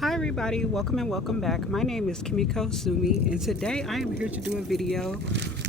Hi everybody, welcome and welcome back. My name is Kimiko Sumi, and today I am here to do a video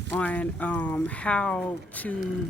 on how to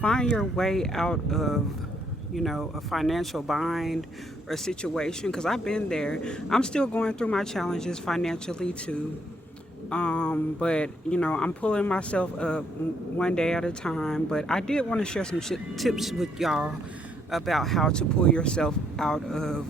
find your way out of a financial bind or situation, because I've been there. I'm still going through my challenges financially too, but I'm pulling myself up one day at a time. But I did want to share some tips with y'all about how to pull yourself out of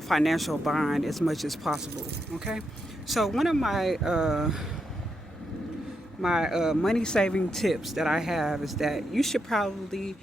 financial bind as much as possible. Okay, so one of my money saving tips that I have is that you should probably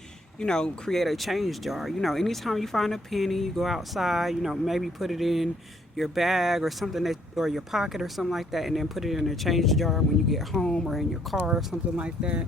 create a change jar. Anytime you find a penny, you go outside, maybe put it in your bag or something, that or your pocket or something like that, and then put it in a change jar when you get home or in your car or something like that.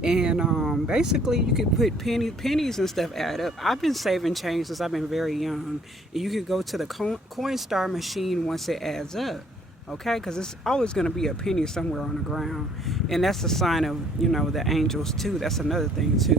And basically, you could put pennies and stuff add up. I've been saving change since I've been very young. And you could go to the Coinstar machine once it adds up, okay? Because it's always going to be a penny somewhere on the ground. And that's a sign of, the angels too. That's another thing too.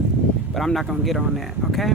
But I'm not going to get on that, okay?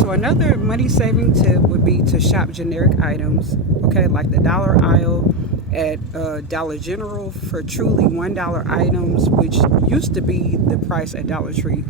So another money saving tip would be to shop generic items, okay? Like the dollar aisle at Dollar General for truly $1 items, which used to be the price at Dollar Tree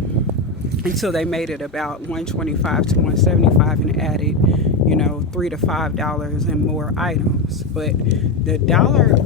until they made it about $125 to $175 and added, $3 to $5 and more items. But the dollar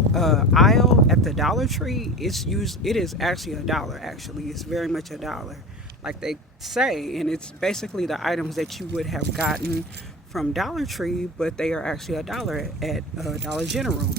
aisle at the Dollar Tree, it is actually a dollar. Actually, it's very much a dollar, like they say, and it's basically the items that you would have gotten from Dollar Tree, but they are actually a dollar at Dollar General.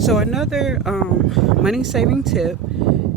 So another money saving tip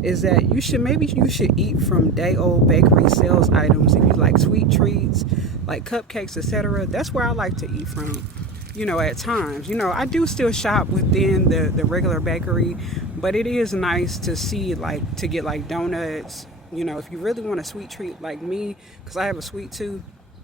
is that you should eat from day old bakery sales items. If you like sweet treats, like cupcakes, etc., that's where I like to eat from. At times, I do still shop within the regular bakery, but it is nice to see, like, to get like donuts. If you really want a sweet treat like me, because I have a sweet tooth,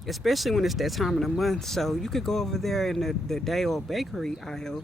especially when it's that time of the month. So you could go over there in the day old bakery aisle,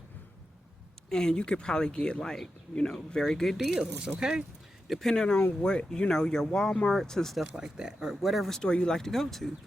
and you could probably get, like, very good deals, okay? Depending on what, your Walmarts and stuff like that, or whatever store you like to go to.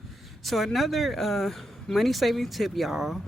So another money saving tip, y'all,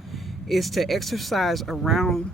is to exercise around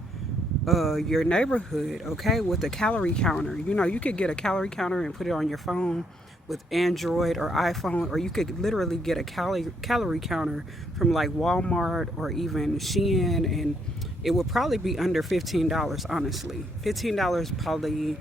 your neighborhood, okay, with a calorie counter. You could get a calorie counter and put it on your phone with Android or iPhone, or you could literally get a calorie counter from like Walmart or even Shein, and it would probably be under $15, honestly. $15 probably,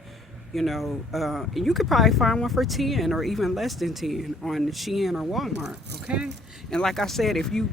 and you could probably find one for 10 or even less than 10 on Shein or Walmart, okay? And like I said, if you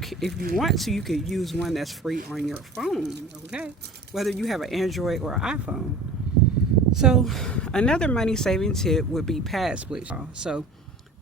want to, you could use one that's free on your phone, okay? Whether you have an Android or iPhone. So another money saving tip would be Pad Switch. So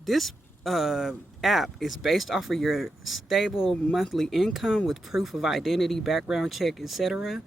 this app is based off of your stable monthly income with proof of identity, background check, etc.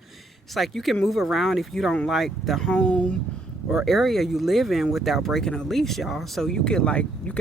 It's like you can move around if you don't like the home or area you live in without breaking a lease, y'all. So you could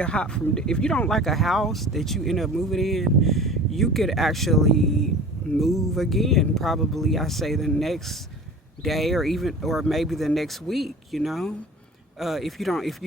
hop from, if you don't like a house that you end up moving in, you could actually move again, probably I say the next day or maybe the next week, if you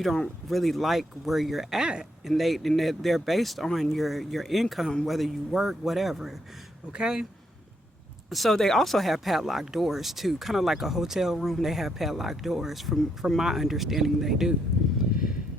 don't really like where you're at, and they're based on your income, whether you work, whatever, okay? So they also have padlock doors too, kind of like a hotel room. They have padlock doors, from my understanding they do.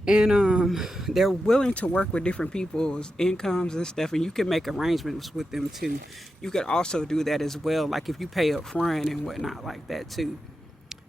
And they're willing to work with different people's incomes and stuff, and you can make arrangements with them too. You could also do that as well, like if you pay up front and whatnot like that too.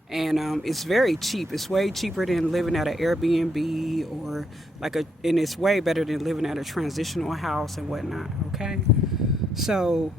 And it's very cheap. It's way cheaper than living at an Airbnb or and it's way better than living at a transitional house and whatnot, okay? So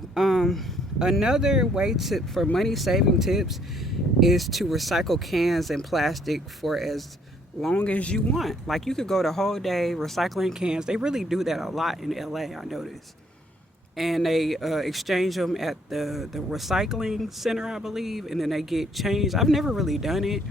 another way for money saving tips is to recycle cans and plastic for as long as you want. Like, you could go the whole day recycling cans. They really do that a lot in LA, I noticed. And they exchange them at the recycling center, I believe, and then they get changed. I've never really done it,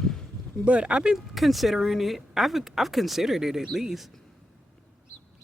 but I've been considering it. I've considered it, at least.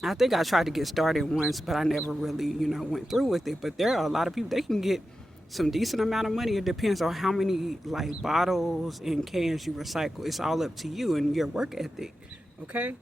I think I tried to get started once, but I never really, went through with it. But there are a lot of people, they can get some decent amount of money. It depends on how many, like, bottles and cans you recycle. It's all up to you and your work ethic, okay?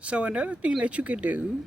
So another thing that you could do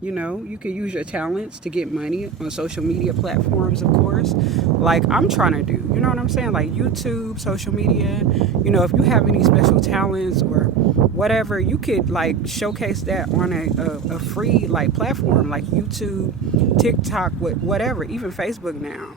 You know, you can use your talents to get money on social media platforms, of course, like I'm trying to do. You know what I'm saying? Like YouTube, social media. You know, if you have any special talents or whatever, you could like showcase that on a free like platform like YouTube, TikTok, whatever, even Facebook now.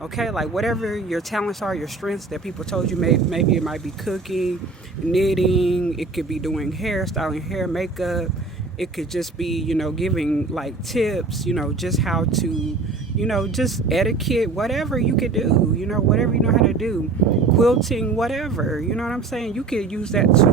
Okay, like whatever your talents are, your strengths that people told you, maybe it might be cooking, knitting, it could be doing hairstyling, hair, makeup, it could just be, you know, giving like tips, you know, just how to, you know, just etiquette, whatever you could do, you know, whatever you know how to do, quilting, whatever, you know what I'm saying? You could use that to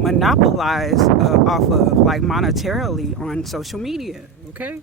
monopolize off of like monetarily on social media, okay?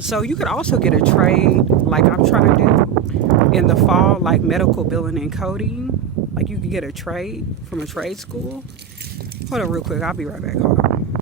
So you could also get a trade like I'm trying to do in the fall, like medical billing and coding. Like you could get a trade from a trade school. Hold on real quick, I'll be right back. Hold on.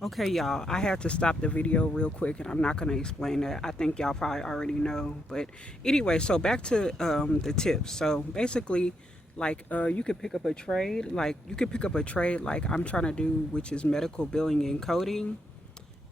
Okay, y'all, I had to stop the video real quick and I'm not going to explain that. I think y'all probably already know. But anyway, so back to the tips. So basically, like you could pick up a trade. Like you could pick up a trade like I'm trying to do, which is medical billing and coding.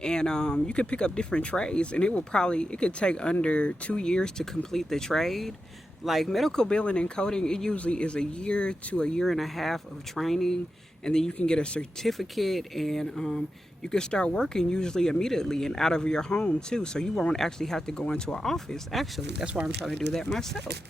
And you could pick up different trades and it could take under 2 years to complete the trade. Like medical billing and coding, it usually is a year to a year and a half of training, and then you can get a certificate, and you can start working usually immediately and out of your home too, so you won't actually have to go into an office. Actually, that's why I'm trying to do that myself.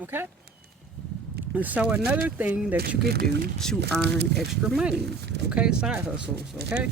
Okay. And so another thing that you could do to earn extra money, okay, side hustles, okay,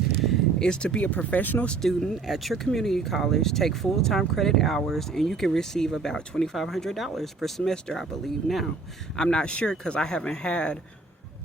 is to be a professional student at your community college, take full-time credit hours, and you can receive about $2,500 per semester, I believe now. I'm not sure because I haven't had,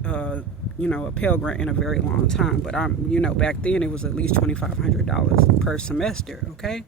you know, a Pell Grant in a very long time, but you know, back then it was at least $2,500 per semester, okay?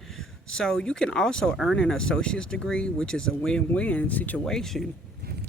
So you can also earn an associate's degree, which is a win-win situation.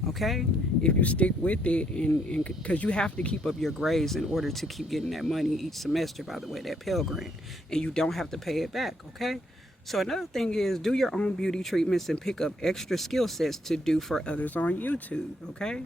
Okay, if you stick with it, and because you have to keep up your grades in order to keep getting that money each semester, by the way, that Pell Grant, and you don't have to pay it back. Okay, so another thing is do your own beauty treatments and pick up extra skill sets to do for others on YouTube. Okay,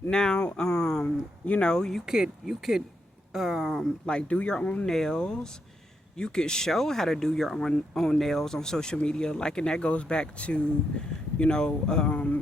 now you know, you could like do your own nails. You could show how to do your own nails on social media, like, and that goes back to, you know,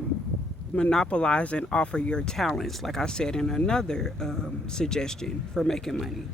monopolize and offer your talents, like I said in another suggestion for making money.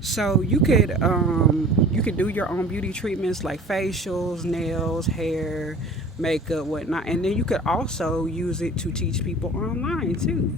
So you could do your own beauty treatments like facials, nails, hair, makeup, whatnot, and then you could also use it to teach people online too.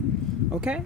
Okay,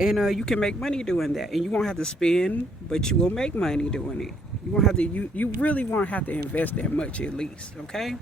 and you can make money doing that, and you won't have to spend, but you will make money doing it. You won't have to. You really won't have to invest that much, at least. Okay.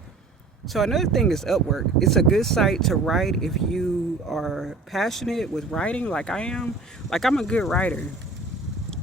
So another thing is Upwork. It's a good site to write if you are passionate with writing, like I am. Like I'm a good writer.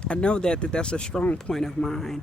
I know that's a strong point of mine,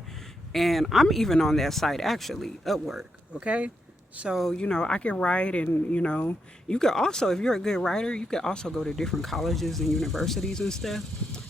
and I'm even on that site actually, Upwork. Okay. So, you know, I can write, and, you know, you could also, if you're a good writer, you could also go to different colleges and universities and stuff.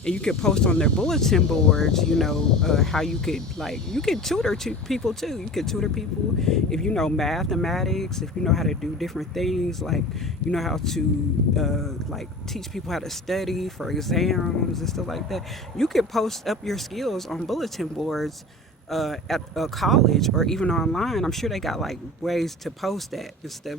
And you could post on their bulletin boards, you know, how you could, like, you could tutor to people too. You could tutor people if you know mathematics, if you know how to do different things, like, you know how to, like, teach people how to study for exams and stuff like that. You could post up your skills on bulletin boards at a college or even online. I'm sure they got like ways to post that and stuff,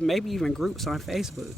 maybe even groups on Facebook.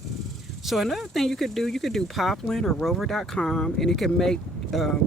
So another thing you could do Poplin or Rover.com, and it can make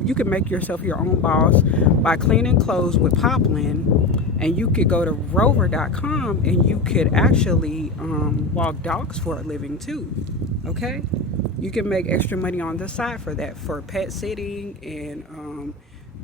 you can make yourself your own boss by cleaning clothes with Poplin, and you could go to Rover.com and you could actually walk dogs for a living too. Okay, you can make extra money on the side for that, for pet sitting and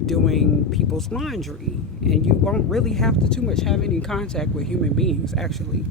doing people's laundry, and you won't really have to too much have any contact with human beings actually.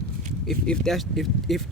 If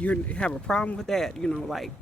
you have a problem with that, you know, like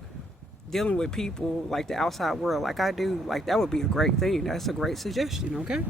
dealing with people like the outside world like I do, like that would be a great thing. That's a great suggestion. Okay,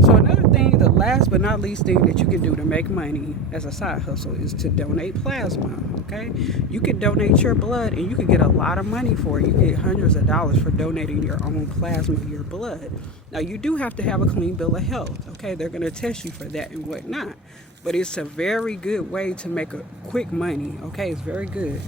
so another thing, the last but not least thing that you can do to make money as a side hustle is to donate plasma. Okay, you can donate your blood and you can get a lot of money for it. You get hundreds of dollars for donating your own plasma, your blood. Now you do have to have a clean bill of health. Okay, they're going to test you for that and whatnot, but it's a very good way to make a quick money. Okay, it's very good.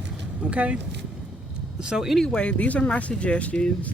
Okay, so anyway, these are my suggestions.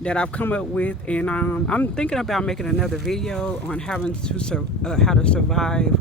that I've come up with, and I'm thinking about making another video on having to how to survive,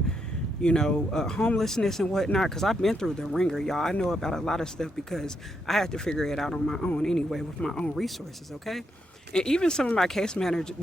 homelessness and whatnot, because I've been through the ringer, y'all. I know about a lot of stuff because I had to figure it out on my own anyway with my own resources, okay? And even some of my case manager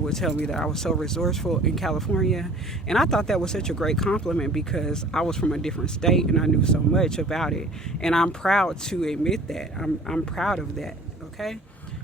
would tell me that I was so resourceful in California. And I thought that was such a great compliment because I was from a different state and I knew so much about it. And I'm proud to admit that. I'm proud of that, okay?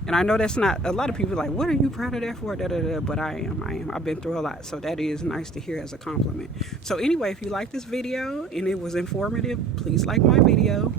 And I know that's not, a lot of people like, what are you proud of that for? Da, da, da. But I am. I've been through a lot. So that is nice to hear as a compliment. So anyway, if you like this video and it was informative, please like my video.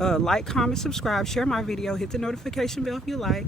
Like, comment, subscribe, share my video, hit the notification bell if you like.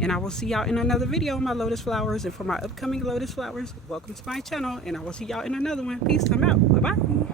And I will see y'all in another video on my lotus flowers. And for my upcoming lotus flowers, welcome to my channel. And I will see y'all in another one. Peace. I'm out. Bye-bye.